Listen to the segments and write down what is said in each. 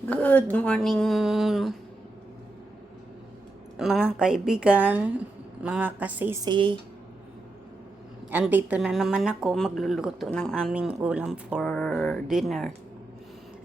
Good morning mga kaibigan, mga kasisi. Andito na naman ako magluluto ng aming ulam for dinner.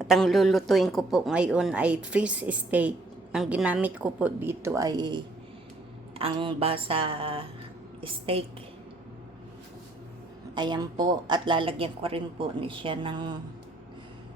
At ang lulutuin ko po ngayon ay fish steak. Ang ginamit ko po dito ay ang basa steak. Ayan po, at lalagyan ko rin po siya ng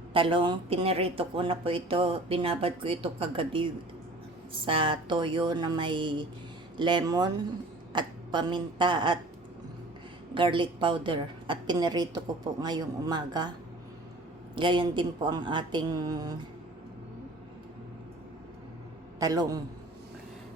talong. Pinirito ko na po ito, binabad ko ito kagabi sa toyo na may lemon at paminta at garlic powder, at pinirito ko po ngayong umaga. Gayon din po ang ating talong.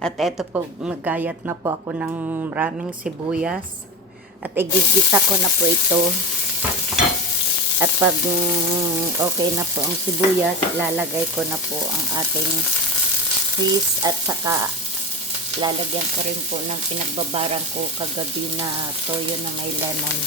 At eto po, nagayat na po ako ng maraming sibuyas at igigisa ko na po ito. At pag okay na po ang sibuyas, lalagay ko na po ang ating fish, at saka lalagyan ko rin po ng pinagbabaran ko kagabi na toyo na may lemon.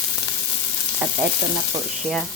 At eto na po siya.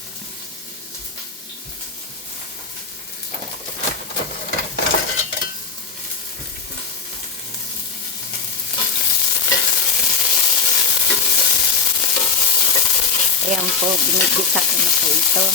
Ayan po, binigisa ko na po ito.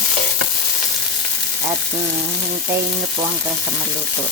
At hintayin nyo po hanggang sa maluto.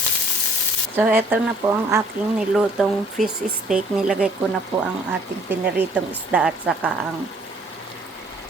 So, eto na po ang aking nilutong fish steak. Nilagay ko na po ang ating piniritong isda at saka ang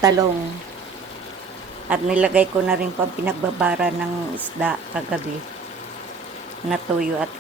talong. At nilagay ko na rin po ang pinagbabara ng isda kagabi na tuyo at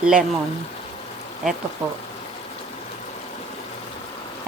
lemon. Eto po.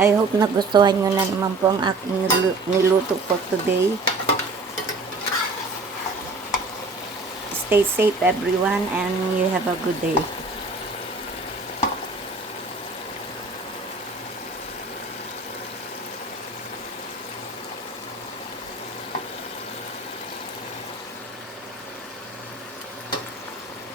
I hope nagustuhan nyo na naman po ang aking niluto for today. Stay safe everyone, and you have a good day.